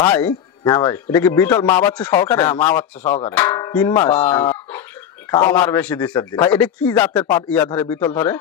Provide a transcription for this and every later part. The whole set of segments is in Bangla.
ভাই, হ্যাঁ ভাই, এটা কি বিটল মা বাচ্চা সহকারে? হ্যাঁ মা বাচ্চা সহকারে 3 মাস। কালার বেশি দিছে দিন। ভাই এটা কি জাতের ইয়া ধরে, বিটল ধরে?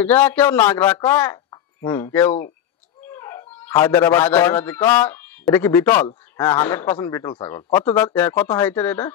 এটা কেউ নাগরা কয়, কেউ হায়দ্রাবাদি কয়। এটা কি বিটল? হ্যাঁ 100% বিটল ছাগল। কত হাইটের এটা?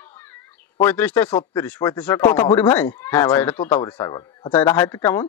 35 থেকে 36, 35 এর কম। তোতাপুরি ভাই? হ্যাঁ ভাই, এটা তোতাপুরি ছাগল। আচ্ছা, এটা হাইট কেমন?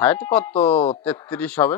হাইট কত 33 হবে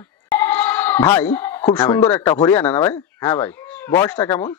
ভাই। খুব সুন্দর একটা হরিয়ানা না ভাই? হ্যাঁ ভাই। বয়সটা কেমন?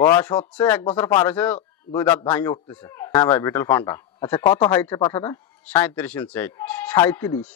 বয়স হচ্ছে 1 বছর পার হয়েছে, 2 দাঁত ভাঙে উঠতেছে। হ্যাঁ ভাই, বিটল ফান্টা। আচ্ছা, কত হাইটের পাঠাটা? 37 ইঞ্চি হাইট। 37।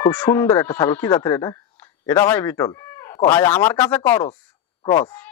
খুব সুন্দর একটা ছাগল। কি জাতের এটা? এটা ভাই বিটল ভাই, আমার কাছে ক্রস।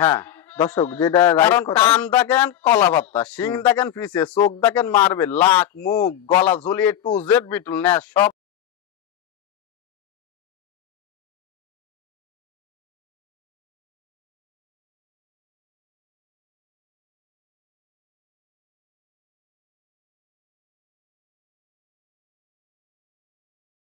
হ্যাঁ দর্শক, যেটা কারণ কান দেখেন কলা পাতা, শিং দেখেন পিছে, চোখ দেখেন মার্বেল, লাক মুখ গলা ঝুলিয়ে টু জেড বিটল না সব।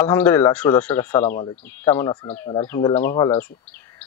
আলহামদুলিল্লাহ। সুদর্শক, আসসালামু আলাইকুম। কেমন আছেন আপনারা? আলহামদুলিল্লাহ, আমি ভালো আছি।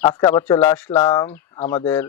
আজকে আবার চলে আসলাম আমাদের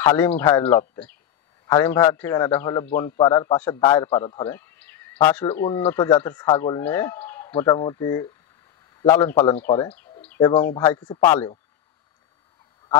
হালিম ভাইয়ের লতে। হালিম ভাইয়ের ঠিকানাটা হলো বনপাড়ার পাশে দায়ের পাড়া ধরে। আসলে উন্নত জাতের ছাগল নিয়ে মোটামুটি লালন পালন করে এবং ভাই কিছু পালেও।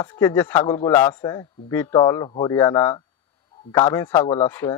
আজকে যে ছাগলগুলো আছে, বিটল, হরিয়ানা, গাভিন ছাগল আছে,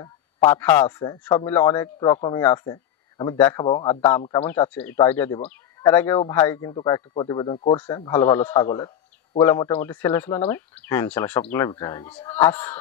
পাঠা আছে, সব মিলে অনেক রকমই আছে। আমি দেখাবো আর দাম কেমন চাচ্ছে একটু আইডিয়া দিব। এর আগেও ভাই কিন্তু কয়েকটা প্রতিবেদন করছে ভালো ভালো ছাগলের, ওগুলো মোটামুটি সেল হয়েছিল না ভাই? হ্যাঁ ইনশাআল্লাহ সবগুলো বিক্রি হয়ে গেছে।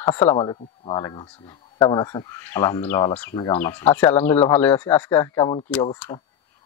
আসসালামু আলাইকুম। ওয়ালাইকুম আসসালাম। কেমন আছেন? আলহামদুলিল্লাহ ভালো আছি, আপনি কেমন আছেন? আছি আলহামদুলিল্লাহ, ভালোই আছি। আজকে কেমন কি অবস্থা?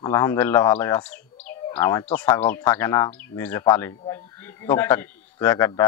আলহামদুলিল্লাহ ভালোই আছি। আমার তো ছাগল থাকে না, নিজে পালি, টুকটাক দু একটা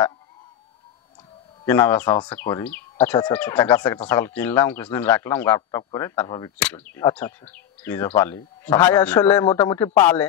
কেনা বেচা হচ্ছে করি। আচ্ছা আচ্ছা আচ্ছা। একটা গাছে একটা ছাগল কিনলাম, কিছুদিন রাখলাম, গাপ টাপ করে তারপর বিক্রি করি। আচ্ছা আচ্ছা। নিজে পালি ভাই আসলে মোটামুটি পালে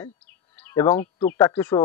এবং টুকটাক কিছু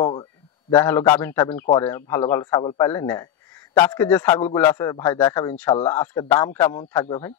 দেখালো গাভিন টাভিন করে, ভালো ভালো ছাগল পাইলে নেয়। তো আজকে যে ছাগলগুলো আছে ভাই দেখাবে ইনশাল্লাহ। আজকে দাম কেমন থাকবে ভাই?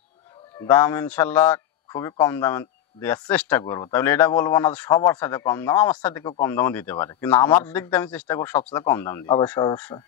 দাম ইনশাল্লাহ খুবই কম দামে দেওয়ার চেষ্টা করবো। তাহলে এটা বলবো না সবার সাথে কম দাম, আমার সাথে কেউ কম দামও দিতে পারে, কিন্তু আমার দিক দিয়ে আমি চেষ্টা করবো সবসাথে কম দাম দিই। অবশ্যই অবশ্যই।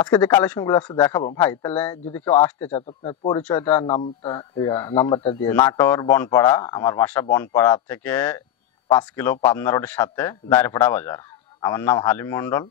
আজকে যে কালেকশন গুলো আছে দেখাবো ভাই, তাহলে যদি কেউ আসতে চায় তো আপনার পরিচয়টা, নাম্বারটা দিয়ে। নাটোর বনপাড়া, আমার বাসা বনপাড়া থেকে 5 কিলো পাবনা রোডের সাথে দায়েরপাড়া বাজার। আমার নাম হালিম মন্ডল।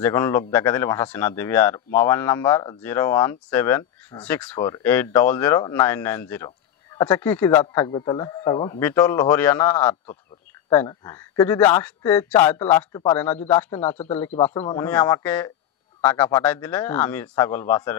যে কোনো লোক দেখা দিলে ভাষা চেনা দেবী। আর মোবাইল নাম্বার 01764800990। আচ্ছা, কি কি জাত থাকবে তাহলে ছাগল? বিটল, হরিয়ানা আর তোতাপুরি। তাই না? কেউ যদি আসতে চায় তাহলে আসতে পারে, না যদি আসতে না চায় তাহলে কি বাসের মাধ্যমে? উনি আমাকে টাকা পাঠাই দিলে আমি ছাগল বাসের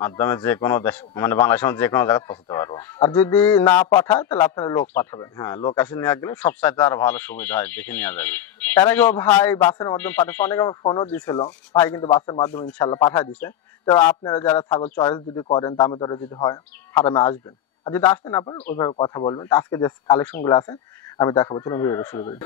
মাধ্যমে যে কোনো দেশ, মানে বাংলাদেশের যে কোনো জায়গায় পৌঁছতে পারবো। আর যদি না পাঠায় তাহলে আপনারা লোক পাঠাবেন? হ্যাঁ, লোক আসে নিয়ে গেলে সব চাইতে আর ভালো সুবিধা হয়, দেখে নেওয়া যাবে। এর আগেও ভাই বাসের মাধ্যমে পাঠাচ্ছে, অনেকে আমার ফোনও দিছিল ভাই, কিন্তু বাসের মাধ্যমে ইনশাল্লাহ পাঠায় দিছে। তো আপনারা যারা ছাগল চয়েস যদি করেন, দামে দরে যদি হয়, ফার্মে আসবেন। আর যদি আসতে না পারেন ওইভাবে কথা বলবেন। আজকে যে কালেকশন গুলো আছে আমি দেখাবো, চলুন ভিডিও শুরু করি।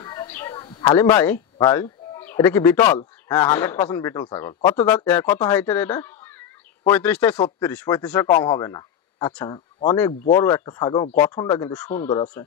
হালিম ভাই, এটা কি বিটল? হ্যাঁ 100% বিটল ছাগল। কত হাইটের এটা? 35 থেকে 36, 35 এর কম হবে না। আচ্ছা, অনেক বড় একটা ছাগল, গঠনটা কিন্তু সুন্দর আছে।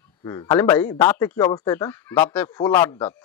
হালিম ভাই, দাঁতে কি অবস্থা এটা? দাঁতে ফুল 8 দাঁত।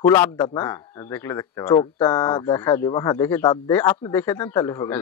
ফুল 8 দাঁত না? হ্যাঁ, দেখলে দেখতে পারেন। চোখটা দেখায় দিব। হ্যাঁ, দেখি দাঁত আপনি দেখে দেন তাহলে হবে।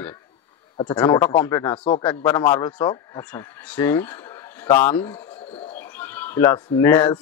আচ্ছা, এখন ওটা কমপ্লিট না, চোখ একবারে মার্বেল চোখ। আচ্ছা, শিং, কান প্লাস নেজ।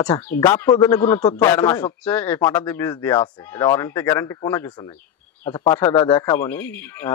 আচ্ছা, গাব প্রদানের কোনো তথ্য আছে? 1.5 মাস হচ্ছে এই পাঁঠাতে বীজ দেয়া আছে, এটা ওয়ারেন্টি গ্যারান্টি কোনো কিছু নেই। আচ্ছা, পাঠাটা দেখাবো নি,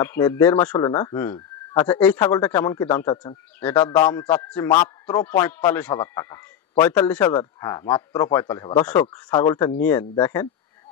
আপনি 1.5 মাস হলো না? আচ্ছা, এই ছাগলটা কেমন কি দাম চাচ্ছেন? এটার দাম চাচ্ছি মাত্র 45,000 টাকা। 45,000? হ্যাঁ, মাত্র 45,000। দর্শক, ছাগলটা নিয়েন, দেখেন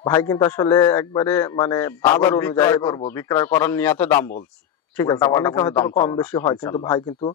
ভাই কিন্তু আসলে একবারে মানে বাজার অনুযায়ী করব, বিক্রয় করার নিয়তে দাম বলছি। ঠিক আছে, অনেকে হয়তো কম বেশি হয়, কিন্তু ভাই কিন্তু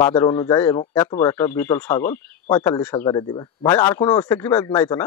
বাজার অনুযায়ী এবং এত বড় একটা বিটল ছাগল 45,000 দিবে ভাই। আর কোনো স্যাক্রিফাইস নাই তো না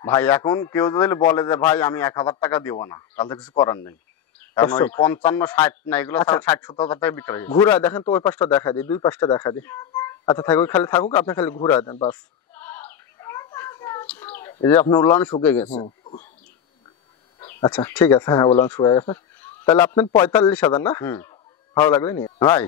ভাই? এখন কেউ যদি বলে যে ভাই আমি 1,000 টাকা দিব না, তাহলে কিছু করার নেই। কারণ ওই দর্শক। 55-60 না, এগুলো আচ্ছা। 60-70 টাকা বিক্রি হয়। ঘুরা দেখেন তো, ওই পাশটা দেখা দিই, দুই পাশটা দেখা দিই। আচ্ছা থাকুক, খালি থাকুক, আপনি খালি ঘুরা দেন বাস। এই যে আপনি উলান শুকিয়ে গেছে। হুম। আচ্ছা ঠিক আছে, হ্যাঁ ওলান শুয়ে গেছে। তাহলে আপনার 45,000 না? হুম। ভালো লাগলে নিয়ে। ভাই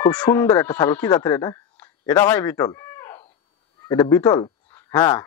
খুব সুন্দর একটা ছাগল, কি জাতের এটা? এটা ভাই বিটল। এটা বিটল? হ্যাঁ।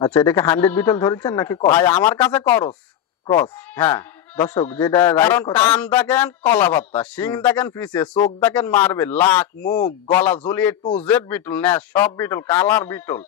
আচ্ছা, এটাকে 100 বিটল ধরেছেন নাকি ভাই আমার কাছে করস। ক্রস? হ্যাঁ। দর্শক যেটা কারণ কান দেখেন কলা পাতা, শিং দেখেন পিছে, চোখ দেখেন মারবে, লাখ, মুখ, গলা ঝুলিয়ে টু জেড বিটল, না সব বিটল, কালার বিটল।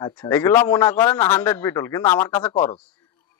আচ্ছা এগুলা মনে করেন 100 বিটল, কিন্তু আমার কাছে করস।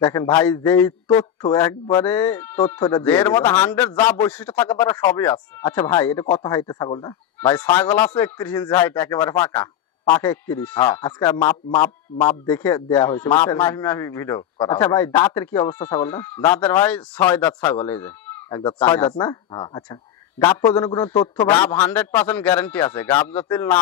দেখেন ভাই, যেই তথ্য একবারে তথ্যটা দিয়ে এর মধ্যে 100 যা বৈশিষ্ট্য থাকে তারা সবই আছে। আচ্ছা ভাই, এটা কত হাইটের ছাগলটা? ভাই ছাগল আছে 31 ইঞ্চি হাইট, একেবারে পাকা। পাকে 31? হ্যাঁ। আজকে মাপ মাপ মাপ দেখে দেয়া হয়েছে। মাপ মাপি ভিডিও করা। আচ্ছা ভাই, দাঁতের কি অবস্থা ছাগলটা? দাঁতের ভাই 6 দাঁত ছাগল, এই যে এক দাঁত 6 দাঁত না? হ্যাঁ। আচ্ছা, গাব পর্যন্ত কোনো তথ্য ভাই? গাব 100% গ্যারান্টি আছে, গাব যদি না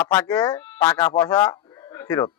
থাকে টাকা পয়সা ফেরত।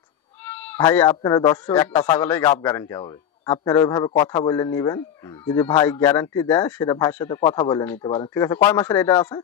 ভাই আপনারা দর্শক, একটা ছাগলেই গাব গ্যারান্টি হবে। আপনারা ওইভাবে কথা বলে নিবেন। হুম। যদি ভাই গ্যারান্টি দেয়, সেটা ভাইয়ের সাথে কথা বলে নিতে পারেন, ঠিক আছে? কয় মাসের এটা আছে?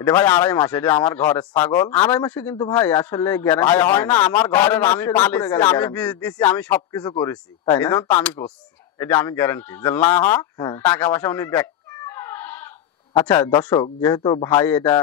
এটা ভাই 2.5 মাস, এটা আমার ঘরের ছাগল। 2.5 মাসে কিন্তু ভাই আসলে ভাই গ্যারান্টি হয় না, আমার ঘরের, আমি মাসের উপরে পালিছি, গেলে আমি guarantee। বীজ দিছি, আমি সবকিছু করেছি, তাই না? এইজন্য তো আমি করছি। এটা আমি গ্যারান্টি যে না হয় হ্যাঁ। টাকা পয়সা উনি ব্যাক। আচ্ছা দর্শক, যেহেতু ভাই এটা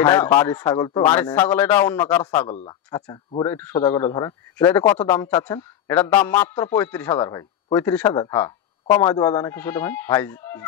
এটা বাড়ির ছাগল, তো বাড়ির মানে ছাগল, এটা অন্য কারো ছাগল না। আচ্ছা, ঘুরে একটু সোজা করে ধরেন। তাহলে এটা কত দাম চাচ্ছেন? এটার দাম মাত্র 35,000 ভাই। 35,000? হ্যাঁ। কমায় দেওয়া যায় না কিছুটা ভাই? ভাই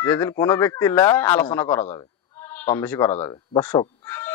যেদিন কোনো ব্যক্তি নেয় আলোচনা করা যাবে, কম বেশি করা যাবে। দর্শক,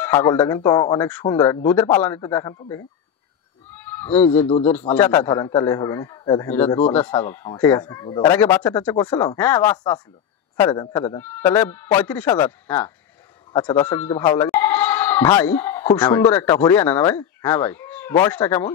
ছাগলটা কিন্তু অনেক সুন্দর। দুধের পালান একটু দেখান তো দেখি। এই যে দুধের পালা, চেতা ধরেন তাহলে হবে না। এই দেখেন এটা দুধের দুধের পালান। ছাগল, সমস্যা ঠিক নেই, আছে। দুধের। এর আগে বাচ্চা টাচ্চা করছিল? হ্যাঁ বাচ্চা ছিল। ছেড়ে দেন, ছেড়ে দেন। তাহলে 35,000? হ্যাঁ। আচ্ছা দর্শক, যদি ভালো লাগে ভাই, খুব হ্যাঁ ভাই। সুন্দর একটা হরিয়ানা না ভাই? হ্যাঁ ভাই। বয়সটা কেমন?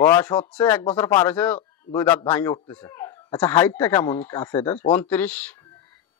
বয়স হচ্ছে 1 বছর পার হয়েছে, 2 দাঁত ভাঙে উঠতেছে। আচ্ছা, হাইটটা কেমন আছে এটার? 29।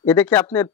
এটা কি আপনার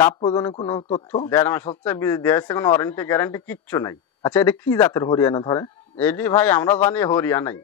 গাব প্রজনের কোনো তথ্য? 1.5 মাস হচ্ছে, বীজ দিয়েছে, কোনো ওয়ারেন্টি গ্যারান্টি কিচ্ছু নাই। আচ্ছা, এটা কি জাতের হরিয়ানা ধরে? এটি ভাই আমরা জানি হরিয়ানাই,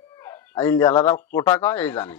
ইন্ডিয়ালারা কোটা কয় এই জানি।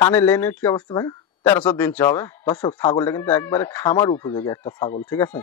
কানের লেনের কি অবস্থা ভাই? 13-14 ইঞ্চি হবে। দর্শক, ছাগলটা কিন্তু একবারে খামার উপযোগী একটা ছাগল, ঠিক আছে?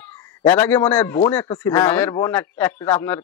এর আগে মানে এর বোন একটা ছিল না হ্যাঁ, ভাই? এর বোন একটা আপনার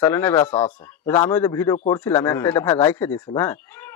স্যালুনে বেচা আছে। ওই যে আমি ওই যে ভিডিও করছিলাম, একটা এটা ভাই রাইখে দিয়েছিল, হ্যাঁ,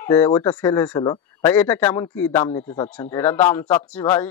যে ওইটা সেল হয়েছিল। ভাই এটা কেমন কি দাম নিতে চাচ্ছেন? এটার দাম চাচ্ছি ভাই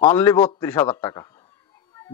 অনলি 32,000 টাকা।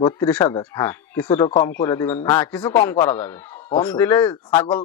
32,000? হ্যাঁ। কিছুটা কম করে দিবেন না? হ্যাঁ, কিছু কম করা যাবে। কম দিলে ছাগল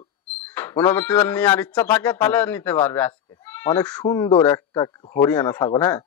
কোনো ব্যক্তি যদি নেওয়ার ইচ্ছা থাকে তাহলে নিতে পারবে আজকে। অনেক সুন্দর একটা হরিয়ানা ছাগল, হ্যাঁ,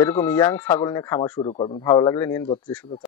এরকম ইয়াং ছাগল নিয়ে খামার শুরু করবেন, ভালো লাগলে নিন। 32,000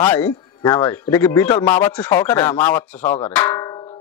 ভাই। হ্যাঁ ভাই। এটা কি বিটল মা বাচ্চা সহকারে? হ্যাঁ, মা বাচ্চা সহকারে।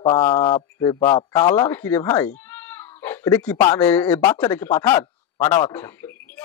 বাপ রে বাপ, কালার কি রে ভাই! এটা কি বাচ্চাটা কি পাঠার? পাটা বাচ্চা।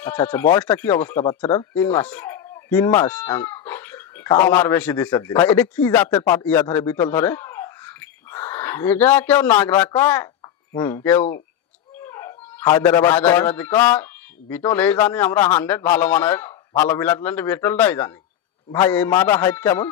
আচ্ছা আচ্ছা, বয়সটা কি অবস্থা বাচ্চাটার? 3 মাস। 3 মাস? কালার বেশি 2-4 দিন। ভাই এটা কি জাতের ইয়া ধরে, বিটল ধরে? এটা কেউ নাগরা কয়, কেউ হায়দ্রাবাদ কয়, বিটল এই জানি আমরা 100 ভালো মানের, ভালো বিলাটল্যান্ডের বিটলটাই জানি। ভাই এই মাটা হাইট কেমন?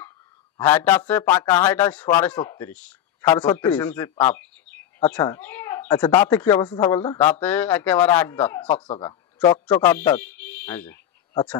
হাইট আছে, পাকা হাইট আছে 36.5। 36.5 ইঞ্চি আপ। আচ্ছা আচ্ছা, দাঁতে কি অবস্থা ছাগলটা? দাঁতে একেবারে 8 দাঁত, চকচকা চকচক 8 দাঁত? এই যে। আচ্ছা,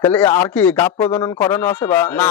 তাহলে আর কি গাব প্রজনন করানো আছে বা না?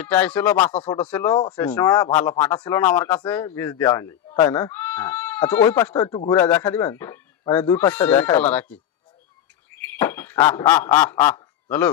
এটাই ছিল, বাচ্চা ছোট ছিল সেই সময়, ভালো ফাটা ছিল না আমার কাছে, বীজ দেওয়া হয়নি। তাই না? হ্যাঁ। আচ্ছা, ওই পাশটা একটু ঘুরে দেখা দিবেন, মানে দুই পাশটা দেখা রাখি। চলো।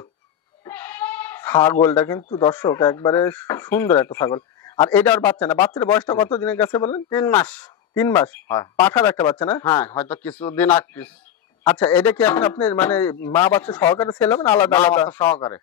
ছাগলটা কিন্তু দর্শক একবারে সুন্দর একটা ছাগল। আর এটার বাচ্চা না? বাচ্চার বয়সটা কত দিনের কাছে বলেন? 3 মাস। 3 মাস? হ্যাঁ। পাঠার একটা বাচ্চা না? হ্যাঁ, হয়তো কিছুদিন আগে। আচ্ছা, এটা কি এখন আপনার মানে মা বাচ্চা সহকারে সেল হবে না আলাদা আলাদা? সহকারে।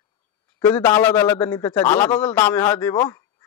কেউ যদি আলাদা আলাদা নিতে চায়? আলাদা দিলে দামি হয়, দিব,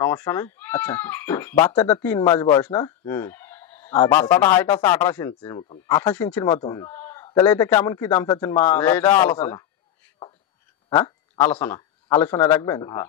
সমস্যা নেই। আচ্ছা, বাচ্চাটা 3 মাস বয়স না? বাচ্চাটা হাইট আছে 28 ইঞ্চির মতন। 28 ইঞ্চির মতো? তাহলে এটা কেমন কি দাম চাচ্ছেন মা? এটা আলোচনা। হ্যাঁ, আলোচনা আলোচনা রাখবেন? হ্যাঁ।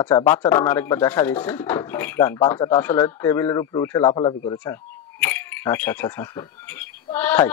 আচ্ছা, বাচ্চাটা আমি আরেকবার দেখা দিচ্ছি। জান, বাচ্চাটা আসলে টেবিলের উপরে উঠে লাফালাফি করেছে। আচ্ছা আচ্ছা আচ্ছা, থাক।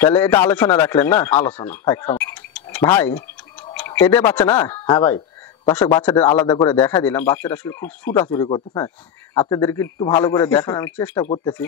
তাহলে এটা আলোচনা রাখলেন না? আলোচনা থাক। ভাই এটা বাচ্চা না? হ্যাঁ ভাই। দর্শক, বাচ্চাদের আলাদা করে দেখা দিলাম। বাচ্চাটা আসলে খুব ছুটাছুটি করতেছে, হ্যাঁ, আপনাদেরকে একটু ভালো করে দেখানোর আমি চেষ্টা করতেছি।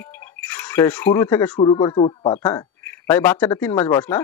সে শুরু থেকে শুরু করেছে উৎপাত, হ্যাঁ, ভাই বাচ্চাটা 3 মাস বয়স না?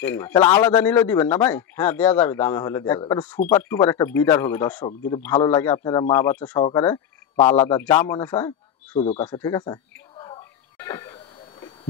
3 মাস। তাহলে আলাদা নিলেও দিবেন না ভাই? হ্যাঁ, দেয়া যাবে, দামে হলে দেয়া যাবে। একবারে সুপার টুপার একটা বিডার হবে দর্শক, যদি ভালো লাগে আপনারা মা বাচ্চা সহকারে বা আলাদা যা মনে চায় সুযোগ আছে, ঠিক আছে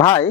ভাই?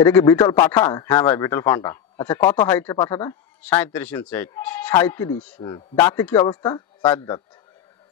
এটা কি বিটল পাঠা? হ্যাঁ ভাই, বিটল পান্টা। আচ্ছা, কত হাইটের পাঠাটা? 37 ইঞ্চি হাইট। 37। হুম। দাঁতে কি অবস্থা? 4 দাঁত।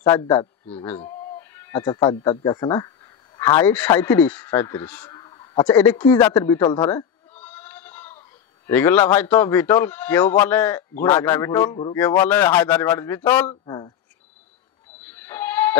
4 দাঁত। এই যে। আচ্ছা, 4 দাঁত গেছে না? হাইট 37। 37। আচ্ছা, এটা কি জাতের বিটল ধরে? এগুলা ভাই তো বিটল, কেউ বলে নাগরা বিটল, ঘুরুক। কেউ বলে হায়দ্রাবাদ বিটল। হ্যাঁ,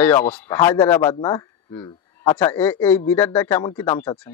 এই অবস্থা। হায়দ্রাবাদ না? হুম। আচ্ছা, এই বিডারটা কেমন কি দাম চাচ্ছেন?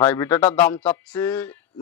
ভাই বিটলটার দাম চাচ্ছি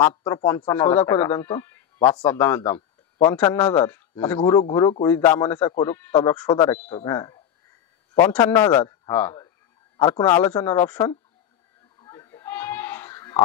মাত্র 55,000 সোজা করে টাকা। দেন তো। বাচ্চার দামের দাম 55,000। আচ্ছা, ঘুরুক ওই দাম অনুসারে করুক, তবে সোজা রাখতে হবে। হ্যাঁ, 55,000। হ্যাঁ। আর কোনো আলোচনার অপশন?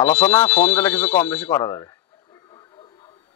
আলোচনা ফোন দিলে কিছু কম বেশি করা যাবে।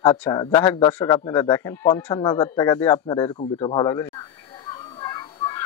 আচ্ছা, যাই হোক দর্শক, আপনারা দেখেন 55,000 টাকা দিয়ে আপনারা এরকম বিটল ভালো লাগবে।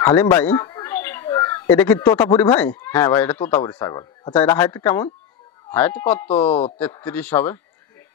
হালিম ভাই, এটা কি তোতাপুরি ভাই? হ্যাঁ ভাই, এটা তোতাপুরি ছাগল। আচ্ছা, এটা হাইট কেমন? হাইট কত? 33 হবে।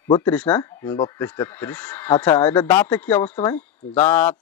32 না? 32 33। আচ্ছা, এটা দাঁতে কি অবস্থা ভাই? দাঁত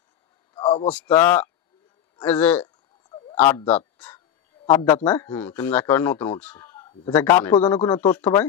অবস্থা এই যে 8 দাঁত। 8 দাঁত না? কিন্তু একেবারে নতুন উঠছে। আচ্ছা, গাব প্রজননের কোনো তথ্য ভাই?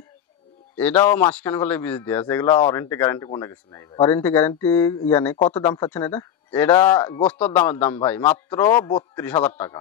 এটাও মাসখানেক হলে বীজ দিয়ে আছে। এগুলা ওয়ারেন্টি গ্যারান্টি কোনো কিছু নেই ভাই। ওয়ারেন্টি গ্যারান্টি ইয়া নেই। কত দাম চাচ্ছেন এটা? এটা গোস্তর দামের দাম ভাই মাত্র 32,000 টাকা।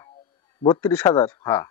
32,000? হ্যাঁ।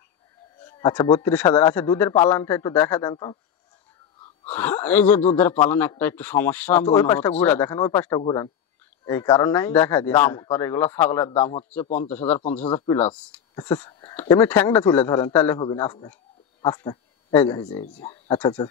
আচ্ছা, 32,000। আচ্ছা, দুধের পালানটা একটু দেখা দেন তো। এই যে দুধের পালন একটা একটু সমস্যা। আচ্ছা, ওই পাশটা ঘুরা দেখেন, ওই পাশটা ঘুরান। এই কারণেই দেখা দিই। দাম করে। এগুলা ছাগলের দাম হচ্ছে 50,000 প্লাস। আচ্ছা, এমনি ঠ্যাংটা তুলে ধরেন, তাহলে হবে না। আস্তে আস্তে। এই যে। এই যে। আচ্ছা।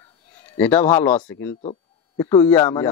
এটা ভালো আছে কিন্তু একটু মানে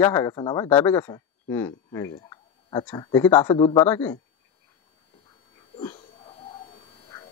ইয়া হয়ে গেছে না ভাই? দাইবে গেছে? এই যে। আচ্ছা, দেখি তো আছে দুধ বাড়া কি?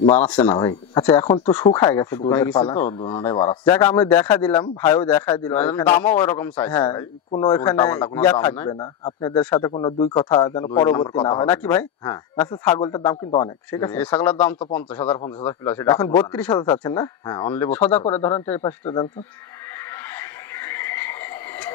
বাড়াচ্ছে না ভাই। আচ্ছা, এখন তো শুকায় গেছে দুধের পালা। তো দুটোটাই বাড়াচ্ছে। যাক, আমি দেখা দিলাম, ভাইও দেখা দিল। দামও ওইরকম চাইছে হ্যাঁ, ভাই। কোনো এখানে ইয়া থাকবে না, আপনাদের সাথে কোনো দুই কথা যেন পরবর্তী না হয়, নাকি ভাই? হ্যাঁ। আচ্ছা, ছাগলটার দাম কিন্তু অনেক, ঠিক আছে? এই ছাগলের দাম তো 50,000 প্লাস। এটা এখন 32,000 চাচ্ছেন না? হ্যাঁ, অনলি 32। সোজা করে ধরেন তো, এই পাশটা দেন তো।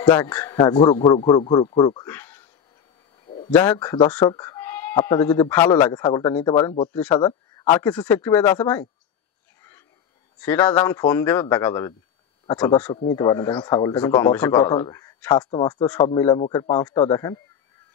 যাক, হ্যাঁ, ঘুরুক। যাই হোক দর্শক, আপনাদের যদি ভালো লাগে ছাগলটা নিতে পারেন। 32,000। আর কিছু সেফটি বেদ আছে ভাই? সেটা যখন ফোন দেবে দেখা যাবে। আচ্ছা দর্শক, নিতে পারেন। দেখেন ছাগলটা কিন্তু কম বেশি করা যাবে। স্বাস্থ্য মাস্ত সব মিলে, মুখের পাঁচটাও দেখেন,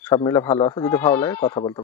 সব মিলে ভালো আছে। যদি ভালো লাগে কথা বলতে